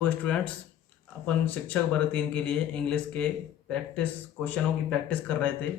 तो स्टूडेंट्स, अपन शिक्षक वर्ग 3 के लिए इंग्लिश के प्रैक्टिस क्वेश्चनों की प्रैक्टिस कर रहे थे।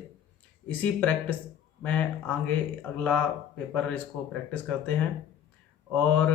इसी प्रैक्टिस में आगे अगला पेपर इसको प्रैक्टिस करते हैं। और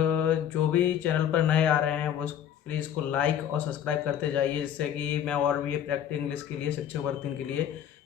जो भी चैनल पर नए आ रहे हैं वो प्लीज़ इसको लाइक और सब्सक्राइब करते जाइए, जिससे कि मैं और भी ये प्रैक्टिस इंग्लिश के लिए शिक्षक वर्ग 3 के लिए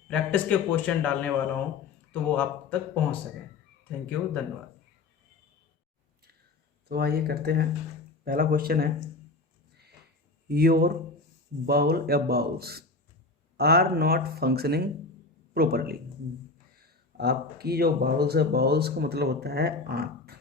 प्रैक्टिस के क्वेश्चन डालने वाला हूँ तो वो आप तक पहुँच सकें। थैंक यू, धन्यवाद। तो आइए करते हैं। पहला क्वेश्चन है, योर बाउल या bowels are not functioning properly. आपकी जो बाउल्स है, बाउल्स का मतलब होता है आंत।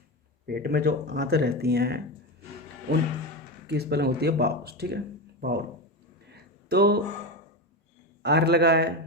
पेट में जो आंत रहती हैं उनकी स्पेलिंग होती है बाउल्स। ठीक है, बाउल। तो आर लगा है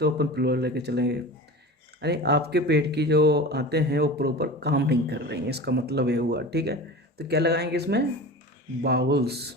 तो अपन प्लूरल लेके चलेंगे, यानी आपके पेट की जो आंतें हैं वो प्रॉपर काम नहीं कर रही हैं, इसका मतलब ये हुआ। ठीक है, तो क्या लगाएंगे इसमें? बाउल्स।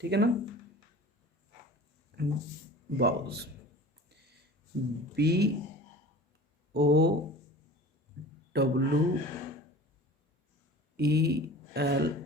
ठीक है ना, बाउल्स,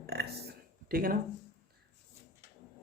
BOWELS। ठीक है ना।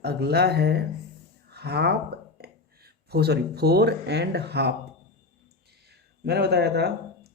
अगला है हाफ, फोर एंड हाफ। मैंने बताया था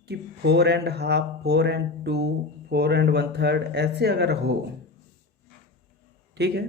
कि 4.5, 4.2, 4.1/3 ऐसे अगर हो, ठीक है,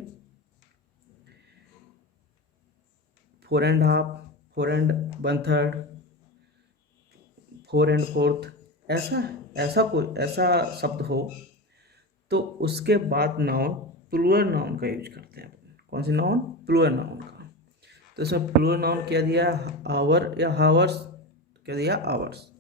4.5, 4.1/3, 4.4, ऐसा ऐसा कोई ऐसा शब्द हो तो उसके बाद नाउन, प्लूरल नाउन का यूज करते हैं। कौन सी नाउन? प्लूरल नाउन का। तो इसमें प्लूरल नाउन क्या दिया? आवर या हावर्स। क्या दिया? Hours,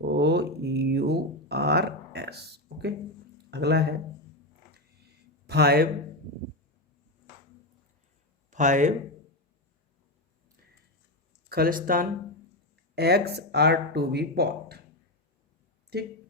HOURS। ओके। अगला है 5 Khalistan eggs are to be bought। ठीक,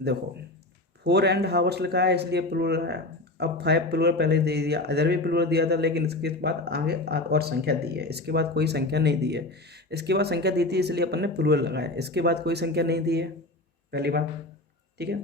देखो 4.5 लिखा है इसलिए प्लूरल है। अब 5 प्लूरल पहले दे दिया, इधर भी प्लूरल दिया था, लेकिन इसके बाद आगे और संख्या दी है, इसके बाद कोई संख्या नहीं दी है। इसके बाद संख्या दी थी इसलिए अपन ने प्लूरल लगाया, इसके बाद कोई संख्या नहीं दी है, पहली बात। ठीक है,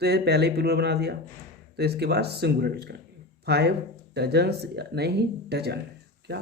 तो ये पहले ही प्लूरल बना दिया, तो इसके बाद सिंगुलर यूज करेंगे। 5 डजन्स, नहीं डजन, क्या?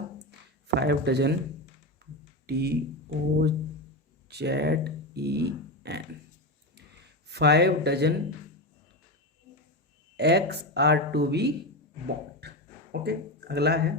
5 dozen, DOZEN, 5 dozen eggs are to be bought। Okay. अगला है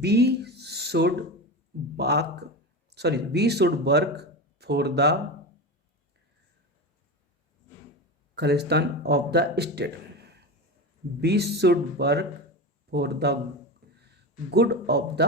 B should work for the Khalistan of the state. B should work for the good of the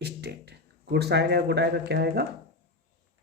state. Goods आएगा, good आएगा, क्या आएगा?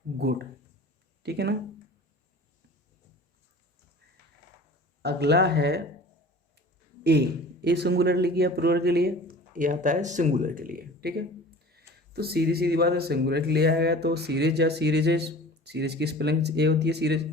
Good. ठीक है ना। अगला है ए सिंगुलर लिखी है प्लूरल के लिए, ए आता है सिंगुलर के लिए। ठीक है, तो सीधी सीधी बात है, सिंगुलर के लिए आएगा तो सीरीज या सीरीजेस, सीरीज की स्पेलिंग ए होती है सीरीज,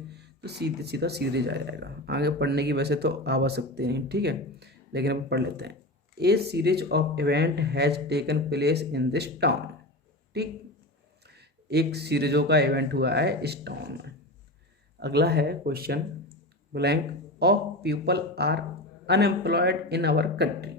तो सीधे सीधा सीरीज आ जाएगा। आगे पढ़ने की वैसे तो आ सकते हैं, ठीक है, लेकिन हम पढ़ लेते हैं। A series of event has taken place in this town. ठीक, एक सीरीजों का इवेंट हुआ है इस टाउन में। अगला है question, blank of people are unemployed in our country.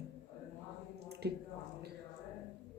ठीक,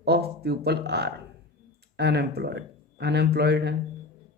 of people are unemployed, unemployed है,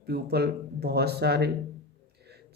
पीपल बहुत सारे,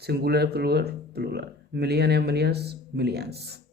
सिंगुलर प्लूरल प्लूरल, मिलियन या मिलियंस, मिलियंस,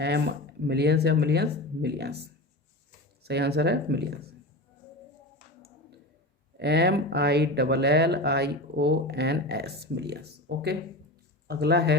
एम मिलियंस या मिलियंस, मिलियंस, सही आंसर है मिलियंस। MILLIONS, millions. ओके। अगला है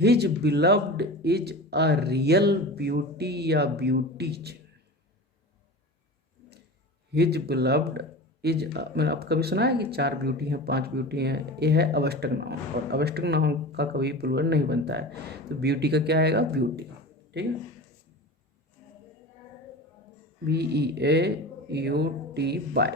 his beloved is a real beauty या ब्यूटीज। हिज बिलव्ड इज, मैंने आप कभी सुना है कि 4 ब्यूटी हैं, 5 ब्यूटी हैं? ये है अवस्टक नाउन, और अवस्टक नाउन का कभी प्लूरल नहीं बनता है, तो ब्यूटी का क्या आएगा? ब्यूटी। ठीक है, BEAUTY।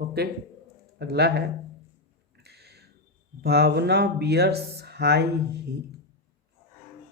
ओके। अगला है भावना बियर्स हाई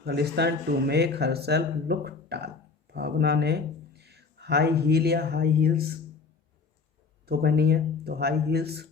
खालिस्तान to make herself look tall. Bhavna ने हाई हील या हाई हील्स तो पहनी है, तो हाई हील्स,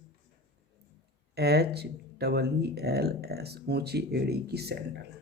HEELS, ऊंची एड़ी की सैंडल।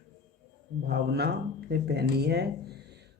भावना ने पहनी है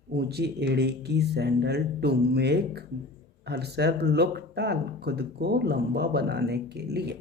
ऊंची एड़ी की sandal to make herself look tall, खुद को लंबा बनाने के लिए।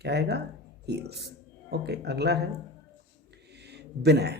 क्या आएगा? हील्स। ओके, अगला है Vinay.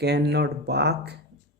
Can not walk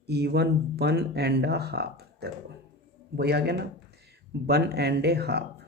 even 1.5। देखो वही आ गया ना, 1.5,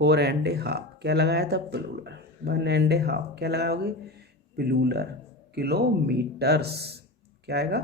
4.5 क्या लगाया था? प्लूलर। 1.5 क्या लगाओगे? प्लूलर। किलोमीटर्स क्या आएगा?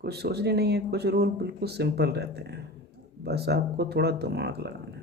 कुछ सोचने नहीं है, कुछ रूल बिल्कुल सिंपल रहते हैं, बस आपको थोड़ा दिमाग लगाना है।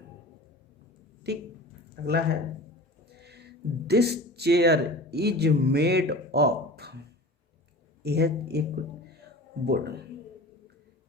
ठीक, अगला है this chair is made of. यह एक वुड।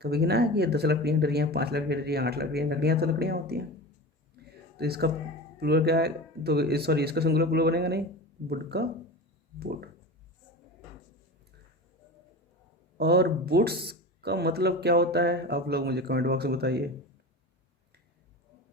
कभी गिना है कि 10 लकड़ियाँ डरियाँ, 5 लकड़ियाँ डरियाँ, 8 लकड़ियाँ, लकड़ियाँ तो लकड़ियाँ होती हैं। तो इसका प्लूरल क्या है? तो सॉरी, इसका सिंगुलर प्लूरल बनेगा नहीं, वुड का वुड। और वुड्स का मतलब क्या होता है? आप लोग मुझे कमेंट बॉक्स में बताइए,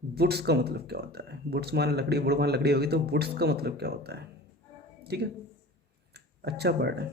वुड्स का मतलब क्या होता है? वुड्स माने लकड़ी, वुड माने लकड़ी होगी, तो वुड्स का मतलब क्या होता है? ठीक है, अच्छा वर्ड है।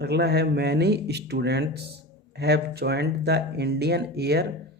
अगला है many students have joint the Indian air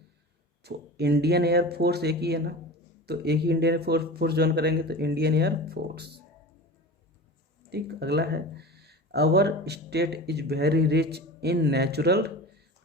force. एक ही है ना, तो एक ही इंडियन फोर्स ज्वाइन करेंगे तो इंडियन एयर फोर्स। ठीक, अगला है our state is very rich in natural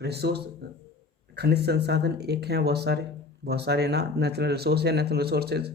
resource. खनिज संसाधन एक हैं, बहुत सारे ना, नेचुरल रिसोर्स या national resources?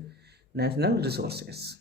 National resources.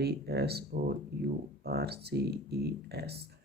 RESOURCES,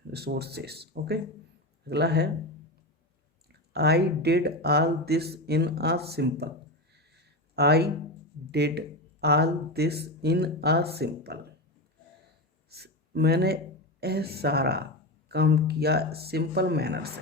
resources. Okay, अगला है I did all this in a simple. I did all this in a simple. मैंने यह सारा काम किया सिंपल मैनर से।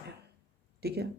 ठीक है,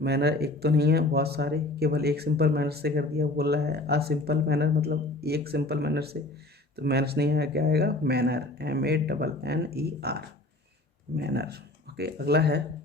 मैनर एक तो नहीं है, बहुत सारे, केवल एक सिंपल मैनर से कर दिया। बोल रहा है अ सिंपल मैनर, मतलब एक सिंपल मैनर से, तो मैनर्स नहीं है, क्या आएगा? मैनर। MANNER, manner. ओके, अगला है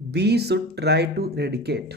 we should try to eradicate.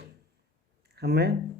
हमें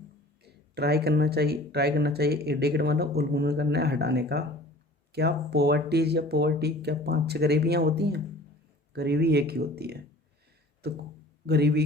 ट्राई करना चाहिए। इरेडिकेट मतलब उन्मूलन करना है, हटाने का। क्या? पॉवर्टीज या पॉवर्टी, क्या 5-6 गरीबियाँ होती हैं? गरीबी एक ही होती है, तो गरीबी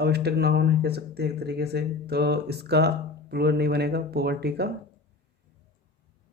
आवश्यक नाउन है, कह सकते हैं एक तरीके से, तो इसका प्लूरल नहीं बनेगा, पॉवर्टी का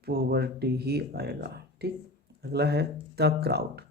पॉवर्टी ही आएगा। ठीक, अगला है द क्राउड।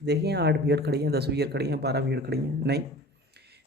देखिए 8 भीड़ खड़ी हैं, 10 भीड़ खड़ी हैं, 12 भीड़ खड़ी हैं, नहीं,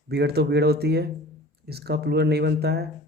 भीड़ तो भीड़ होती है, इसका प्लूरल नहीं बनता है।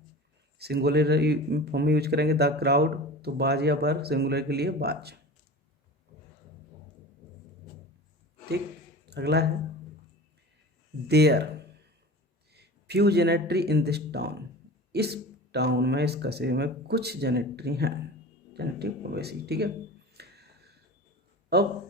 सिंगुलर फॉर्म में यूज करेंगे द क्राउड, तो बाज या बर, सिंगुलर के लिए बाज। ठीक, अगला है there few gentry in this town. इस टाउन में, इस कस्बे में कुछ जेनेट्री हैं, जेनेटिव वैसी। ठीक है, अब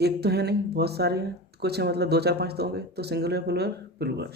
एक तो है नहीं, बहुत सारे हैं, कुछ है मतलब 2 4 5 तो होंगे, तो सिंगुलर प्लूरल, प्लूरल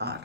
आर।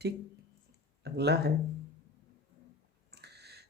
ठीक, अगला है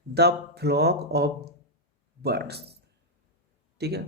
द फ्लॉक ऑफ बर्ड्स। ठीक है,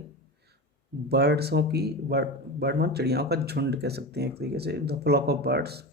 बर्ड्सों की, बर्ड मान चिड़ियाओं का झुंड कह सकते हैं एक तरीके से, द फ्लॉक ऑफ बर्ड्स।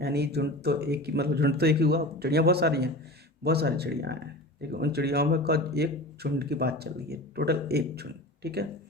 यानी झुंड तो एक ही, मतलब झुंड तो एक ही हुआ, चिड़िया बहुत सारी हैं, बहुत सारी चिड़िया हैं, लेकिन उन चिड़ियाओं में का एक झुंड की बात चल रही है, टोटल एक झुंड। ठीक है,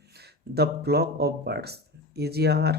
the flock of birds, EGR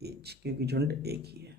is, क्योंकि झुंड एक ही है।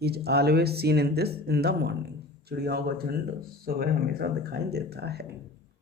Is always seen in the morning, चिड़ियाओं का झुंड सुबह हमेशा दिखाई देता है।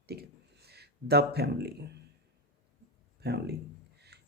ठीक है, द फैमिली। फैमिली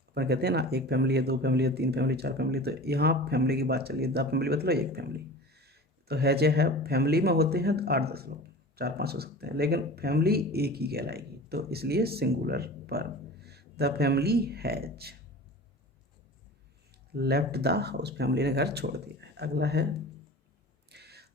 अपन कहते हैं ना, एक फैमिली है, 2 फैमिली है, 3 फैमिली, 4 फैमिली, तो यहाँ फैमिली की बात चलिए। द फैमिली मतलब एक फैमिली, तो है फैमिली में होते हैं तो 8-10 लोग, 4-5 हो सकते हैं, लेकिन फैमिली एक ही कहलाएगी, तो इसलिए सिंगुलर पर the family has left the house, family ने घर छोड़ दिया है। अगला है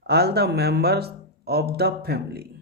all the members of the family.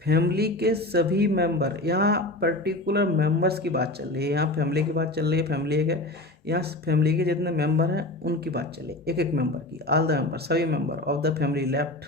Family के सभी मेंबर, यहाँ पर्टिकुलर मेंबर्स की बात चल रही है, यहाँ फैमिली की बात चल रही है, फैमिली एक है, यहाँ फैमिली के जितने मेंबर हैं उनकी बात चल रही है, एक एक मेंबर की। ऑल द मेंबर, सभी member of the family left,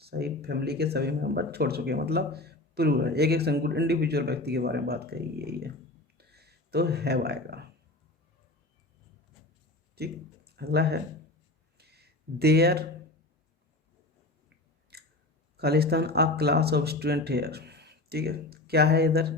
सही फैमिली के सभी मेंबर छोड़ चुके हैं, मतलब प्लूरल, एक एक संकुल इंडिविजुअल व्यक्ति के बारे में बात कही गई है, तो हैव आएगा। ठीक, अगला है there Khalistan a class of student here. ठीक है, क्या है इधर,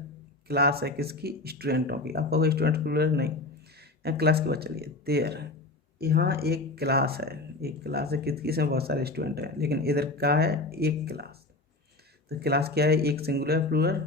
क्लास है किसकी, स्टूडेंटों की। आपका कोई स्टूडेंट प्लूरल नहीं, यहाँ क्लास की बात चलिए। देयर, यहाँ एक क्लास है, एक क्लास है किसकी, इसमें बहुत सारे स्टूडेंट हैं, लेकिन इधर क्या है, एक क्लास। तो क्लास क्या है, एक सिंगुलर प्लूरल,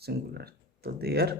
सिंगुलर। तो there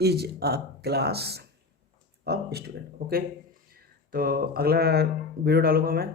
is a class of student. Okay, तो अगला वीडियो डालूंगा मैं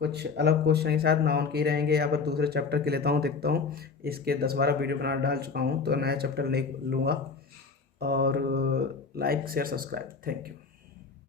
कुछ अलग क्वेश्चन के साथ, नाउन के ही रहेंगे, या फिर दूसरे चैप्टर के लेता हूँ, देखता हूँ। इसके 10-12 वीडियो बना डाल चुका हूँ, तो नया चैप्टर ले लूँगा। और like share subscribe, thank you.